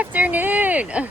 afternoon.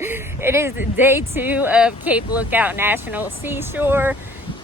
It is day 2 of Cape Lookout National Seashore,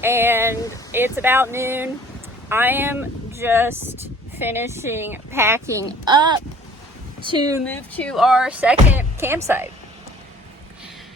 and it's about noon. I am just finishing packing up to move to our second campsite.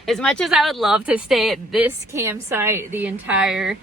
As much as I would love to stay at this campsite the entire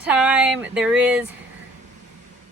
time, there is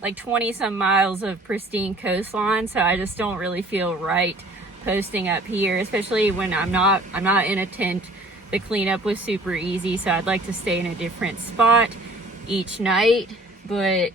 like 20 some miles of pristine coastline, so I just don't really feel right posting up here, especially when I'm not in a tent. The cleanup was super easy, so I'd like to stay in a different spot each night. But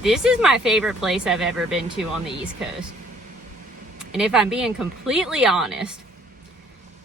this is my favorite place I've ever been to on the East Coast. And if I'm being completely honest,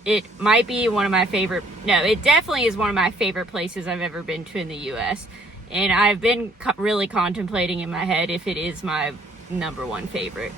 it might be one of my favorite, no, it definitely is one of my favorite places I've ever been to in the U.S. And I've been really contemplating in my head if it is my number one favorite.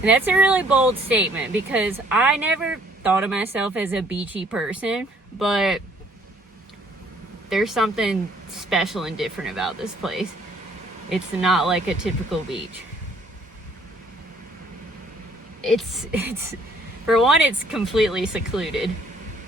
And that's a really bold statement because I never thought of myself as a beachy person, but there's something special and different about this place. It's not like a typical beach. It's for one, it's completely secluded.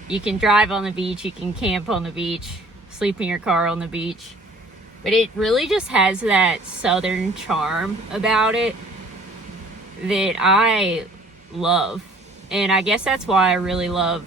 You can drive on the beach, you can camp on the beach, sleep in your car on the beach. But it really just has that southern charm about it that I love. And I guess that's why I really love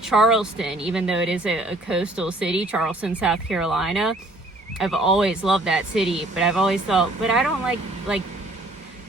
Charleston, even though it is a coastal city, Charleston, South Carolina. I've always loved that city, but I've always thought, but I don't like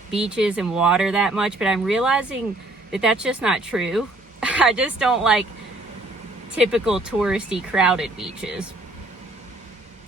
beaches and water that much. But I'm realizing that that's just not true. I just don't like typical touristy crowded beaches.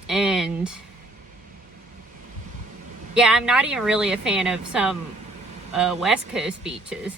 And yeah, I'm not even really a fan of some West Coast beaches,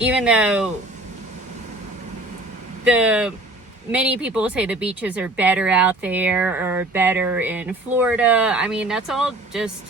even though many people say the beaches are better out there or better in Florida. I mean, that's all just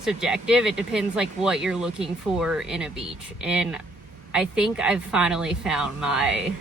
subjective. It depends like what you're looking for in a beach. And I think I've finally found my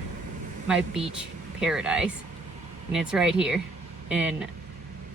beach paradise. And it's right here in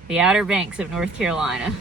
the Outer Banks of North Carolina.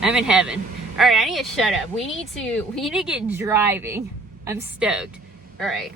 I'm in heaven. All right, I need to shut up. We need to get driving. I'm stoked. All right.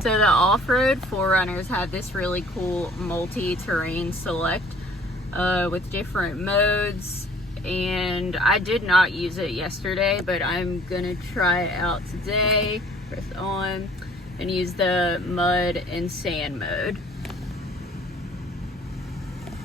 So the off-road 4Runners have this really cool multi-terrain select with different modes, and I did not use it yesterday, but I'm gonna try it out today. Press on and use the mud and sand mode.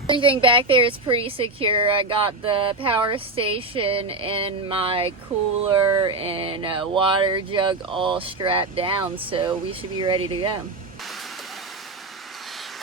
Everything back there is pretty secure. I got the power station and my cooler and water jug all strapped down, so we should be ready to go.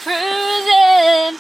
Cruising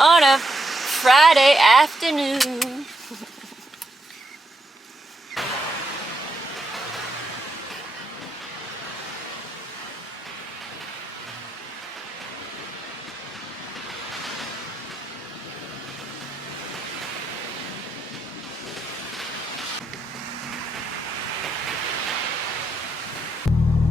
on a Friday afternoon.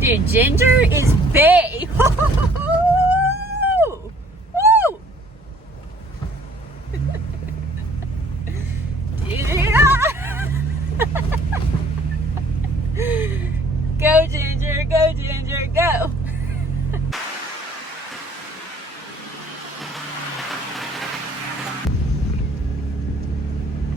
Dude, Ginger is bae. Woo! Woo! Go, Ginger, go, Ginger, go.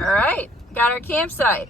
All right, got our campsite.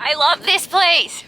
I love this place.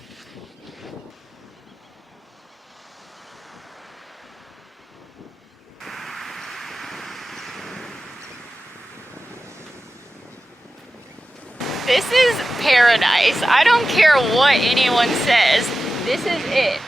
This is paradise. I don't care what anyone says. This is it.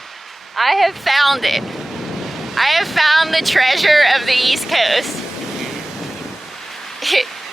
I have found it. I have found the treasure of the East Coast.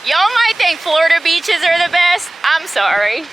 Y'all might think Florida beaches are the best. I'm sorry.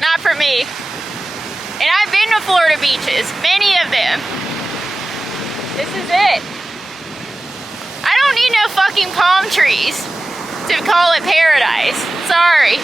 Not for me. And I've been to Florida beaches, many of them. This is it. I don't need no fucking palm trees to call it paradise. Sorry.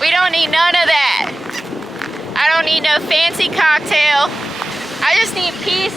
We don't need none of that. I don't need no fancy cocktail. I just need peace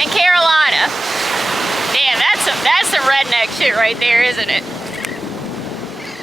and Carolina. Damn, that's some redneck shit right there, isn't it?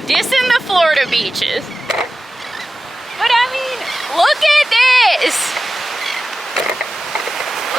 Dissing the Florida beaches. But I mean, look at this!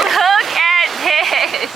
Look at this!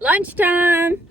Lunchtime.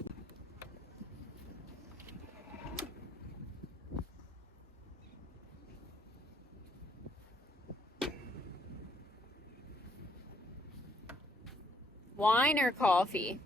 Wine or coffee?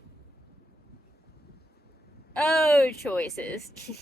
Oh, choices. I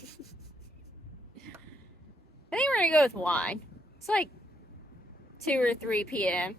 think we're gonna go with wine. It's like 2 or 3 p.m.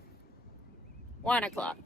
1 o'clock.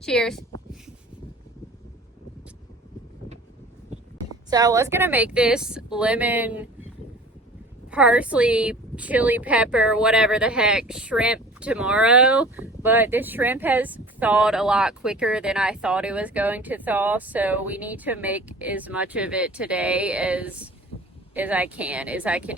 Cheers. So I was gonna make this lemon parsley, chili pepper, whatever the heck, shrimp tomorrow. But the shrimp has thawed a lot quicker than I thought it was going to thaw. So we need to make as much of it today as I can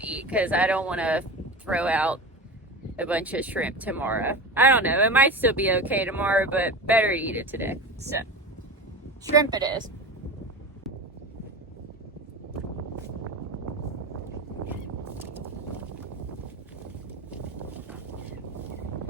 eat, because I don't want to throw out a bunch of shrimp tomorrow. I don't know. It might still be okay tomorrow, but better eat it today. So, shrimp it is.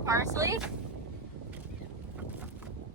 Parsley,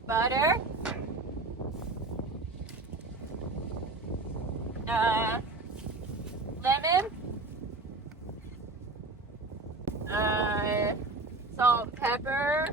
butter, lemon, salt, pepper,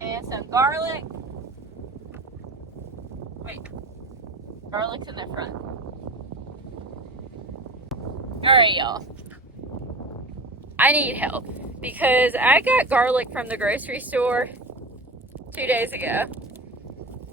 and some garlic. Wait, garlic's in the front. Alright, y'all. I need help because I got garlic from the grocery store 2 days ago.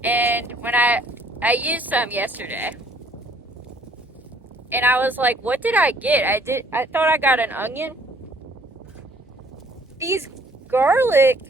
And when I used some yesterday. And I was like, what did I get? I thought I got an onion. These garlic,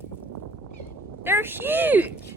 they're huge.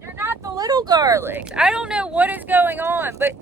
They're not the little garlics. I don't know what is going on, but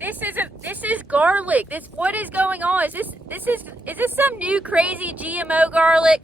this is garlic. What is going on? Is this some new crazy GMO garlic?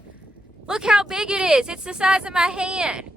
Look how big it is. It's the size of my hand.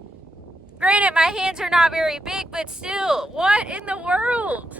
Granted, my hands are not very big, but still, what in the world?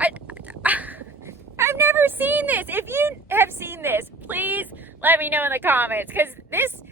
I've never seen this. If you have seen this, please let me know in the comments, because this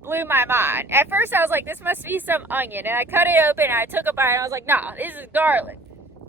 blew my mind. At first, I was like, this must be some onion, and I cut it open, and I took a bite, and I was like, nah, this is garlic.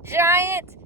Giant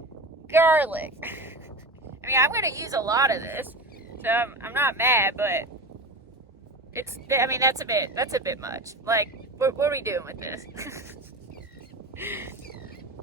garlic. I mean, I'm going to use a lot of this, so I'm not mad, but that's a bit much. Like, what are we doing with this?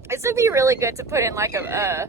This would be really good to put in like a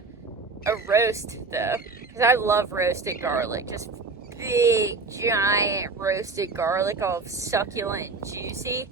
roast, though, because I love roasted garlic. Just big, giant roasted garlic, all succulent and juicy.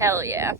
Hell yeah.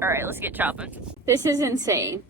All right, let's get chopping. This is insane.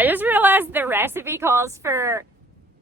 I just realized the recipe calls for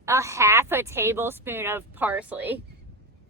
a half a tablespoon of parsley.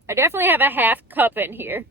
I definitely have a half cup in here.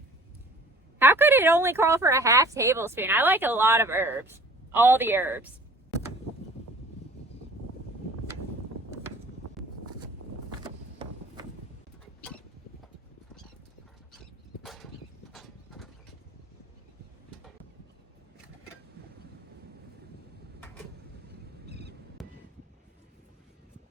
How could it only call for a half tablespoon? I like a lot of herbs. All the herbs.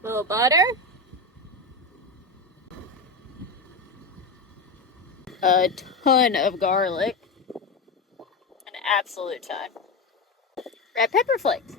A little butter. A ton of garlic. An absolute ton. Red pepper flakes.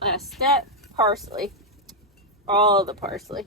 Last step, parsley. All of the parsley.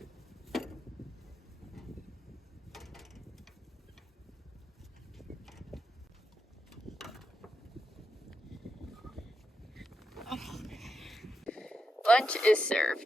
Lunch is served.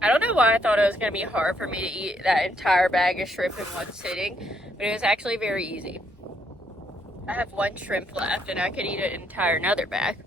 I don't know why I thought it was going to be hard for me to eat that entire bag of shrimp in one sitting, but it was actually very easy. I have one shrimp left, and I could eat an entire another bag.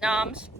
Noms.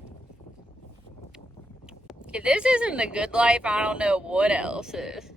If this isn't the good life, I don't know what else is.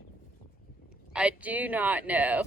I do not know.